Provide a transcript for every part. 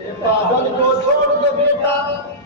पागल को छोड़ दो बेटा,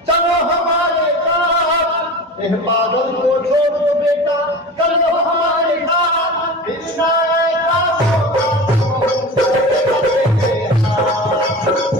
चलो हमारे साथ। पागल को छोड़ दो बेटा, चलो हमारे साथ। कृष्णा ऐसा होगा तो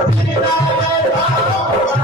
कृष्णा ऐसा होगा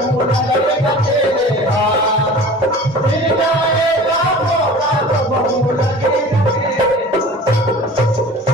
तो लगेगा तेरे हाथ। कृष्णा ऐसा होगा तो लगेगा तेरे हाथ।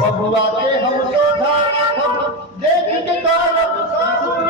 बबुआ के हम तो धारा खबर देख के कारब साबुन।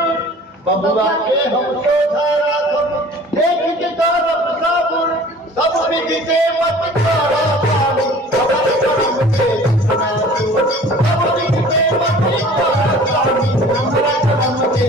बबुआ के हम तो धारा खबर देख के कारब साबुन। सब बिगते मत खारा पानी, हमारे कर्म के सुना तू। सब बिगते मत खारा पानी, हमारे कर्म के